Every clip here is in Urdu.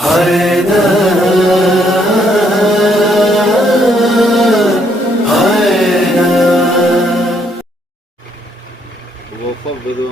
وفوض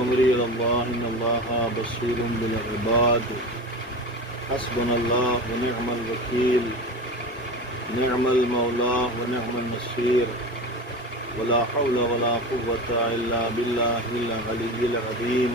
أمري إلى الله إن الله بصير بالعباد حسبنا الله ونعم الوكيل نعم المولى ونعم النصير ولا حول ولا قوة إلا بالله العلي العظيم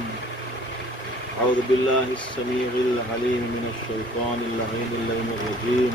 أعوذ بالله السميع العليم من الشيطان اللعين اللعين الرجيم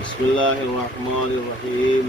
بسم الله الرحمن الرحيم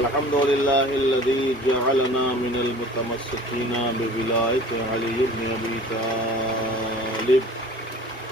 الحمد لله الذي جعلنا من المتمسكين بولاية علي بن أبي طالب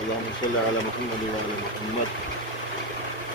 اللهم صل على محمد وعلى محمد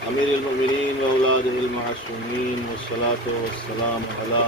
أمير المؤمنين وأولاده المعصومين والصلاة والسلام على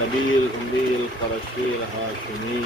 نبي الأمي القرشي الهاشمي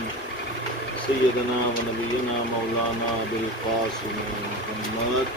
سيدنا ونبينا مولانا بالقاسم محمد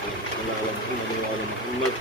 اللهم صل على محمد وعلى محمد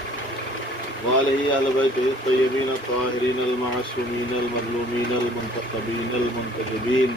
وآله أهل بيته الطيبين الطاهرين المعصومين المظلومين المنتخبين المنتجبين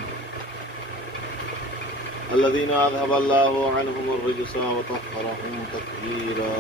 الذين أذهب الله عنهم الرجس وطهرهم تطهيرا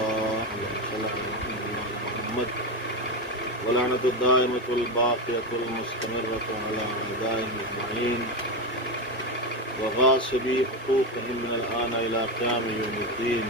اللهم صل على محمد ولعنة الدائمة الباقية المستمرة على أعدائهم أجمعين وغاصبي حقوقهم من الآن إلى قيام يوم الدين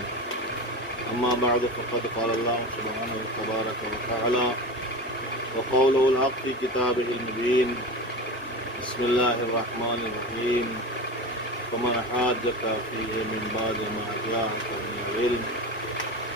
أما بعد فقد قال الله سبحانه تبارك وتعالى وقوله الحق في كتابه المبين بسم الله الرحمن الرحيم فمن حاجك فيه من بعد ما جاءك من العلم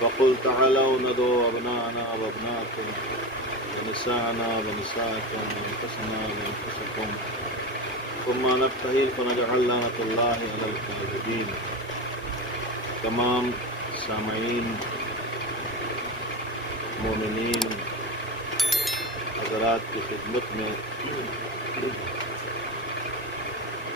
فقل تعالوا ندعو أبناءنا وأبناءكم ونساءنا ونساءكم وأنفسنا وأنفسكم ثم نبتهل فنجعل لعنة الله على الكاذبين. تمام سامعین مومنین حضرات کی خدمت میں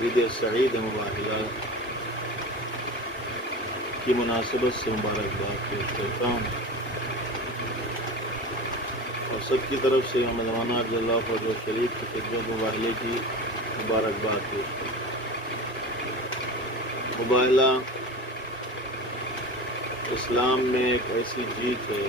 عید سعید مبارکہ کی مناسبت سے مبارکباد پیش کرتا ہوں اور سب کی طرف سے رمضان رضی اللہ عنہ شریف کی خدمت مباہلے کی مبارکباد پیش کرتا ہوں. مباہلہ اسلام میں ایک ایسی جیت ہے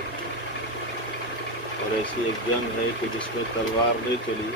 اور ایسی ایک جنگ ہے کہ جس میں تلوار نہیں چلی،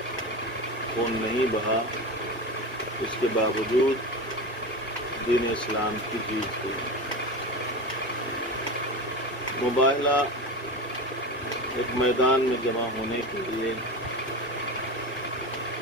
خون نہیں بہا، اس کے باوجود دین اسلام کی جیت ہوئی. مباہلہ ایک میدان میں جمع ہونے کے لیے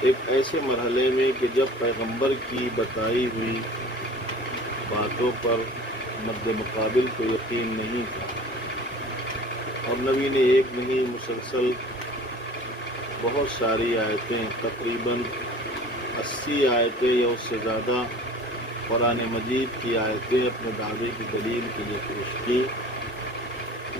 ایک ایسے مرحلے میں کہ جب پیغمبر کی بتائی ہوئی باتوں پر مد مقابل کو یقین نہیں تھا اور نبی نے ایک نہیں مسلسل بہت ساری آیتیں تقریباً 80 آیتیں یا اس سے زیادہ قرآن مجید کی آیتیں اپنے دعوے کی دلیل کے لیے پیش کی،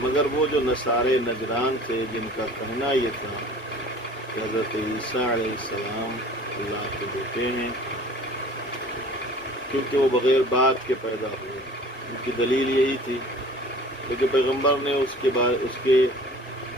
مگر وہ جو نصارے نجران تھے جن کا کہنا یہ تھا کہ حضرت عیسیٰ علیہ السلام اللہ کے بیٹے ہیں کیونکہ وہ بغیر باپ کے پیدا ہوئے، ان کی دلیل یہی تھی. لیکن پیغمبر نے اس کے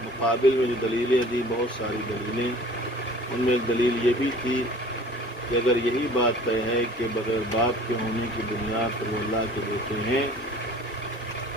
مقابل میں جو دلیلیں دی، بہت ساری دلیلیں، ان میں ایک دلیل یہ بھی تھی کہ اگر یہی بات طے ہے کہ بغیر باپ کے ہونے کی بنیاد پر وہ اللہ کے بیٹے ہیں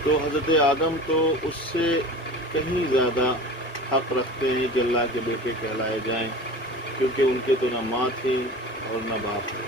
تو حضرت آدم تو اس سے کہیں زیادہ حق رکھتے ہیں کہ اللہ کے بیٹے کہلائے جائیں، کیونکہ ان کے تو نہ ماں تھی اور نہ باپ تھے.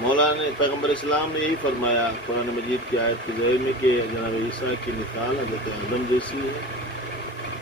مولانا پیغمبر اسلام نے یہی فرمایا قرآن مجید کی آیت کی ذیل میں کہ جناب عیسیٰ کی مثال حضرت آدم جیسی ہے.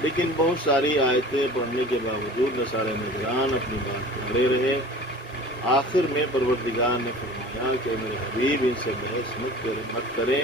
لیکن بہت ساری آیتیں پڑھنے کے باوجود نصارے نجران اپنی بات پہ اڑے رہے. آخر میں پروردگار نے فرمایا کہ میرے حبیب ان سے بحث مت کریں،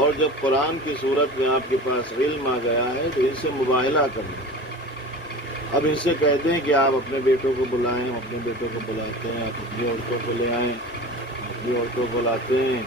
اور جب قرآن کی صورت میں آپ کے پاس علم آ گیا ہے تو ان سے مباہلہ کریں. اب ان سے کہتے ہیں کہ آپ اپنے بیٹوں کو بلائیں، ہم اپنے بیٹوں کو بلاتے ہیں، آپ اپنی عورتوں کو لے آئیں، ہم اپنی عورتوں کو لاتے ہیں،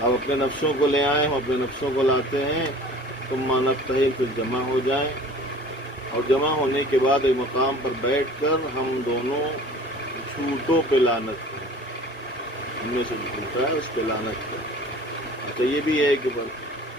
آپ اپنے نفسوں کو لے آئیں، ہم اپنے نفسوں کو لاتے ہیں. تم مانب تحیل پھر جمع ہو جائیں، اور جمع ہونے کے بعد ایک مقام پر بیٹھ کر ہم دونوں جھوٹوں پہ لعنت کریں. ان میں سے جھوٹا ہے اس پہ لعنت کریں. اچھا یہ بھی ہے کہ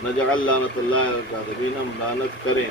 نجعل لعنت اللہ علی الکاذبین، ہم لعنت کریں.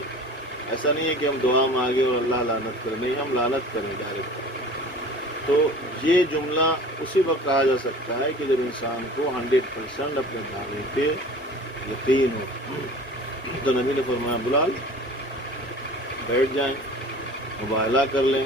ایسا نہیں ہے کہ ہم دعا مانگیں اور اللہ لعنت کرے، نہیں، ہم لعنت کریں ڈائریکٹ. تو تو یہ جملہ اسی وقت کہا جا سکتا ہے کہ جب انسان کو 100% اپنے دعوے پہ یقین ہو. تو نبی نے فرمایا بلال بیٹھ جائیں، مباہلہ کر لیں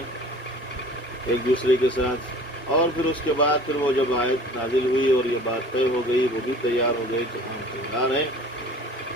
ایک دوسرے کے ساتھ، اور پھر اس کے بعد پھر وہ جب آیت نازل ہوئی اور یہ بات طے ہو گئی، وہ بھی تیار ہو گئے کہ ہم تیار ہیں.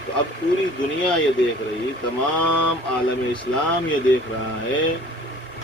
تو اب پوری دنیا یہ دیکھ رہی، تمام عالم اسلام یہ دیکھ رہا ہے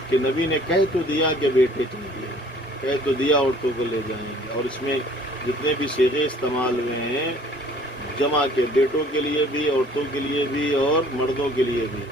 کہ نبی نے کہہ تو دیا کہ بیٹے چل دیا، کہہ تو دیا عورتوں کو لے جائیں گے. اور اس میں جتنے بھی صیغے استعمال ہوئے ہیں جمع کے، بیٹوں کے لیے بھی، عورتوں کے لیے بھی اور مردوں کے لیے بھی.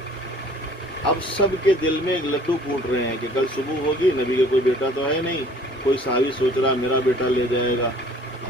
اب سب کے دل میں ایک لڈو پھوٹ رہے ہیں کہ کل صبح ہوگی، نبی کا کوئی بیٹا تو ہے نہیں، کوئی صحابی سوچ رہا میرا بیٹا لے جائے گا.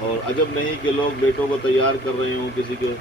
اور عجب نہیں کہ لوگ بیٹوں کو تیار کر رہے ہوں، کسی کے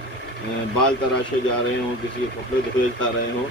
بال تراشے جا رہے ہوں، کسی کے کپڑے دھوئے جا رہے ہوں.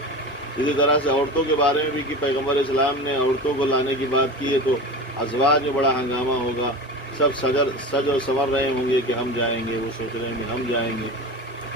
اسی طرح سے عورتوں کے بارے میں بھی کہ پیغمبر اسلام نے عورتوں کو لانے کی بات کی ہے تو ازواج میں بڑا ہنگامہ ہوگا، سب سج اور سنور رہے ہوں گے کہ ہم جائیں گے، وہ سوچ رہے ہیں کہ ہم جائیں گے.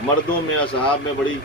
مردوں میں اصحاب میں بڑی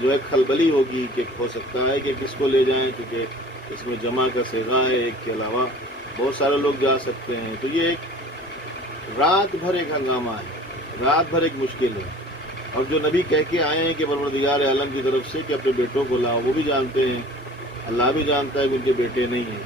جو ہے کھلبلی ہوگی کہ ہو سکتا ہے کہ کس کو لے جائیں، کیونکہ اس میں جمع کا صیغہ ہے، ایک کے علاوہ بہت سارے لوگ جا سکتے ہیں. تو یہ ایک رات بھر ایک ہنگامہ ہے، رات بھر ایک مشکل ہے. اور جو نبی کہہ کے آئے ہیں کہ پروردگار عالم کی طرف سے کہ اپنے بیٹوں کو لاؤ، وہ بھی جانتے ہیں، اللہ بھی جانتا ہے کہ ان کے بیٹے نہیں ہیں.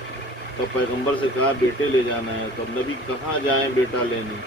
تو پیغمبر سے کہا بیٹے لے جانا ہے، تو اب نبی کہاں جائیں بیٹا لینے؟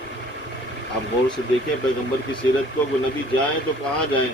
آپ غور سے دیکھیں پیغمبر کی سیرت کو، وہ نبی جائیں تو کہاں جائیں،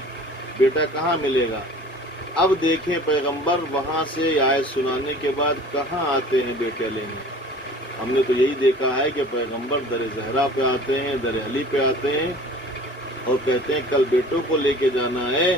بیٹا کہاں ملے گا؟ اب دیکھیں پیغمبر وہاں سے آیت سنانے کے بعد کہاں آتے ہیں بیٹے لینے. ہم نے تو یہی دیکھا ہے کہ پیغمبر در زہرا پہ آتے ہیں، در علی پہ آتے ہیں اور کہتے ہیں کل بیٹوں کو لے کے جانا ہے،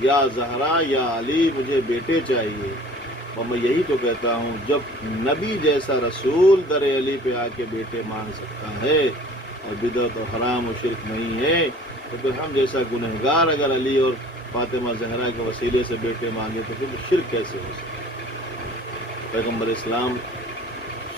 یا زہرا یا علی مجھے بیٹے چاہیے. اور میں یہی تو کہتا ہوں جب نبی جیسا رسول در علی پہ آ کے بیٹے مانگ سکتا ہے اور بدعت و حرام و شرک نہیں ہے، تو پھر ہم جیسا گنہگار اگر علی اور فاطمہ زہرا کے وسیلے سے بیٹے مانگے تو پھر شرک کیسے ہو سکتا ہے؟ پیغمبر اسلام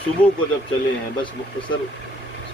صبح کو جب چلے ہیں، بس مختصر،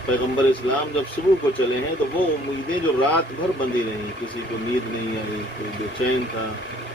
پیغمبر اسلام جب صبح کو چلے ہیں تو وہ امیدیں جو رات بھر بندھی رہیں، کسی کو نیند نہیں آئی، کوئی بے چین تھا،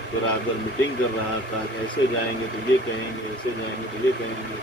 کوئی رات بھر میٹنگ کر رہا تھا کہ ایسے جائیں گے تو یہ کہیں گے، ایسے جائیں گے تو یہ کہیں گے.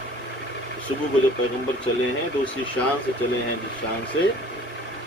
صبح کو جب پیغمبر چلے ہیں تو اسی شان سے چلے ہیں جس شان سے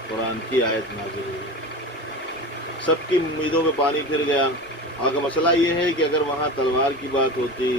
قرآن کی آیت نازل ہوئی. سب کی امیدوں پہ پانی پھر گیا. اور مسئلہ یہ ہے کہ اگر وہاں تلوار کی بات ہوتی،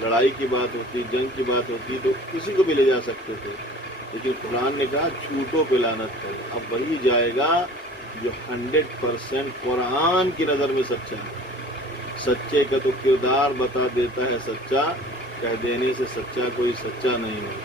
لڑائی کی بات ہوتی، جنگ کی بات ہوتی تو کسی کو بھی لے جا سکتے تھے، لیکن قرآن نے کہا جھوٹوں پہ لعنت کرے. اب وہی جائے گا جو 100% قرآن کی نظر میں سچا ہے. سچے کا تو کردار بتا دیتا ہے سچا، کہہ دینے سے سچا کوئی سچا نہیں ہے.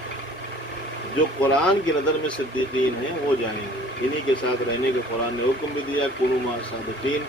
جو قرآن کی نظر میں صدیقین ہیں وہ جائیں گے، انہی کے ساتھ رہنے کا قرآن نے حکم بھی دیا، کونوا مع الصادقین.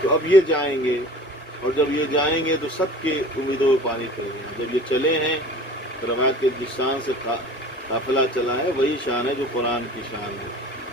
تو اب یہ جائیں گے، اور جب یہ جائیں گے تو سب کی امیدوں میں پانی پڑ گیا. جب یہ چلے ہیں روایت کے جس شان سے قافلہ چلا ہے وہی شان ہے جو قرآن کی شان ہے.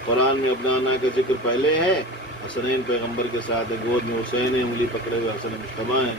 قرآن میں ابنانا کا ذکر پہلے ہے، حسنین پیغمبر کے ساتھ ہے، گود میں حسین ہے، انگلی پکڑے ہوئے حسن مجتبیٰ ہیں.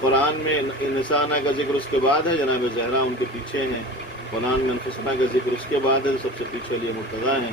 قرآن میں نسانا کا ذکر اس کے بعد ہے، جناب زہرا ان کے پیچھے ہیں. قرآن میں انفسنا کا ذکر اس کے بعد ہے، سب سے پیچھے لیے مرتضیٰ ہیں.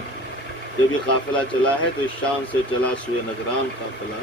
جب یہ قافلہ چلا ہے تو اس شان سے چلا سوئے نجران قافلہ.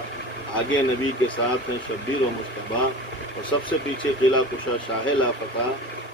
آگے نبی کے ساتھ ہیں شبیر و مصطفیٰ، اور سب سے پیچھے قلعہ کشا شاہ لافتہ،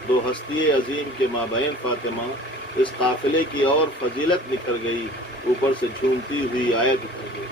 دو ہستی عظیم کے مابین فاطمہ. اس قافلے کی اور فضیلت نکھر گئی، اوپر سے جھومتی ہوئی آیت اتر گئی.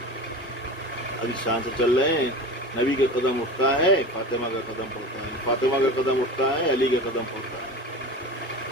اب اس شان سے چل رہے ہیں، نبی کا قدم اٹھتا ہے فاطمہ کا قدم پڑتا ہے، فاطمہ کا قدم اٹھتا ہے علی کا قدم پڑتا ہے.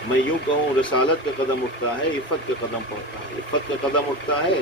میں یوں کہوں رسالت کا قدم اٹھتا ہے، عفت کا قدم پڑتا ہے، عفت کا قدم اٹھتا ہے،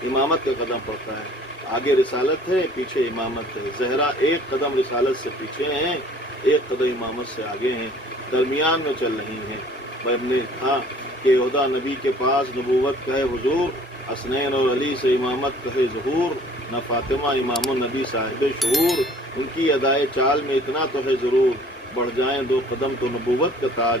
امامت کا قدم پڑتا ہے. آگے رسالت ہے، پیچھے امامت ہے. زہرا ایک قدم رسالت سے پیچھے ہیں، ایک قدم امامت سے آگے ہیں، درمیان میں چل رہی ہیں. میں نے کہا کہ عہدہ نبی کے پاس نبوت کہے حضور، حسنین اور علی سے امامت کہے ظہور. نہ فاطمہ امام النبی صاحب شعور، ان کی ادائے چال میں اتنا تو ہے ضرور. بڑھ جائیں دو قدم تو نبوت کا تاج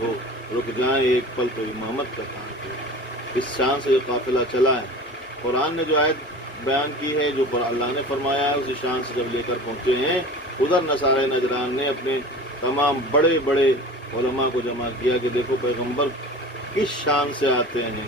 ہو، رک جائیں ایک پل تو امامت کا تاج ہو. اس شان سے جو قافلہ چلا ہے، قرآن نے جو آیت بیان کی ہے، جو اللہ نے فرمایا ہے، اسی شان سے جب لے کر پہنچے ہیں ادھر نصارہ نجران نے اپنے تمام بڑے بڑے علماء کو جمع کیا کہ دیکھو پیغمبر کس شان سے آتے ہیں.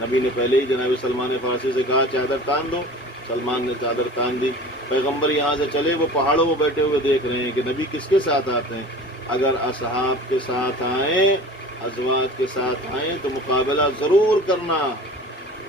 نبی نے پہلے ہی جناب سلمان فارسی سے کہا چادر تان دو، سلمان نے چادر تان دی. پیغمبر یہاں سے چلے، وہ پہاڑوں میں بیٹھے ہوئے دیکھ رہے ہیں کہ نبی کس کے ساتھ آتے ہیں. اگر اصحاب کے ساتھ آئیں ازواج کے ساتھ آئیں تو مقابلہ ضرور کرنا،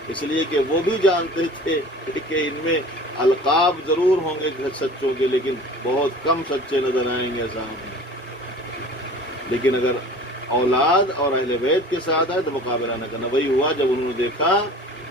اس لیے کہ وہ بھی جانتے تھے کہ ان میں القاب ضرور ہوں گے سچوں کے، لیکن بہت کم سچے نظر آئیں گے سامنے۔ لیکن اگر اولاد اور اہل بیت کے ساتھ آئے تو مقابلہ نہ کرنا۔ وہی ہوا جب انہوں نے دیکھا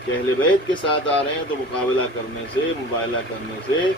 کہ اہل بیت کے ساتھ آ رہے ہیں تو مقابلہ کرنے سے، مباہلہ کرنے سے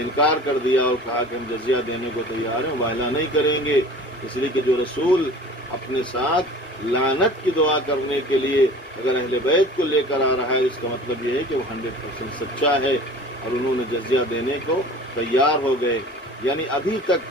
انکار کر دیا اور کہا کہ ہم جزیہ دینے کو تیار ہیں، مباہلہ نہیں کریں گے۔ اس لیے کہ جو رسول اپنے ساتھ لعنت کی دعا کرنے کے لیے اگر اہل بیت کو لے کر آ رہا ہے، اس کا مطلب یہ ہے کہ وہ 100% سچا ہے، اور انہوں نے جزیہ دینے کو تیار ہو گئے۔ یعنی ابھی تک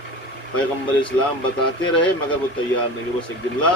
پیغمبر اسلام بتاتے رہے مگر وہ تیار نہیں۔ بس ایک جملہ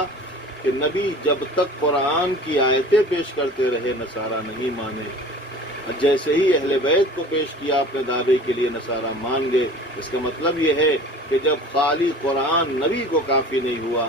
کہ نبی جب تک قرآن کی آیتیں پیش کرتے رہے نصارہ نہیں مانے، جیسے ہی اہل بیت کو پیش کیا اپنے دعوے کے لیے نصارہ مان گئے۔ اس کا مطلب یہ ہے کہ جب خالی قرآن نبی کو کافی نہیں ہوا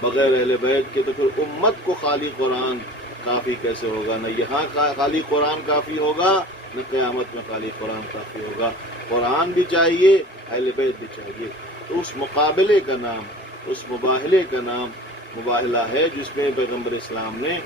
بغیر اہل بیت کے، تو پھر امت کو خالی قرآن کافی کیسے ہوگا؟ نہ یہاں خالی قرآن کافی ہوگا، نہ قیامت میں خالی قرآن کافی ہوگا۔ قرآن بھی چاہیے، اہل بیت بھی چاہیے۔ تو اس مقابلے کا نام، اس مباہلے کا نام مباہلہ ہے، جس میں پیغمبر اسلام نے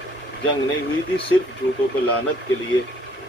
جنگ نہیں ہوئی تھی، صرف جھوٹوں کو لعنت کے لیے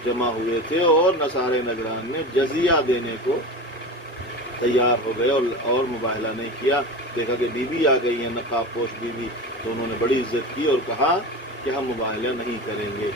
جمع ہوئے تھے، اور نصارے نجران میں جزیہ دینے کو تیار ہو گئے اور مباہلہ نہیں کیا۔ دیکھا کہ بیوی آ گئی ہے، نقاب پوش بیوی، تو انہوں نے بڑی عزت کی اور کہا کہ ہم مباہلہ نہیں کریں گے۔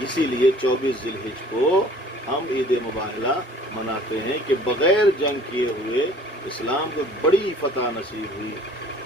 اسی لیے 24 ذی الحجہ کو ہم عید مباہلہ مناتے ہیں کہ بغیر جنگ کیے ہوئے اسلام کو بڑی فتح نصیب ہوئی،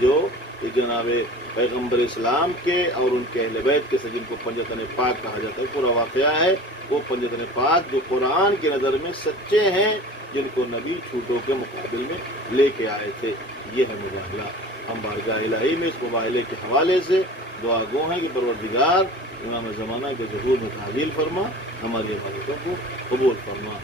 جو جناب پیغمبر اسلام کے اور ان کے اہل بیت کے سے جن کو پنجتن پاک کہا جاتا ہے۔ پورا واقعہ ہے وہ پنجتن پاک جو قرآن کی نظر میں سچے ہیں، جن کو نبی جھوٹوں کے مقابل میں لے کے آئے تھے۔ یہ ہے مباہلہ۔ ہم بارگاہ الہی میں اس مباہلے کے حوالے سے دعا گو ہیں کہ پروردگار امام زمانہ کے ظہور میں تعدیل فرما، ہماری عبادتوں کو قبول فرما۔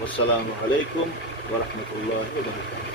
والسلام علیکم ورحمۃ اللہ وبرکاتہ۔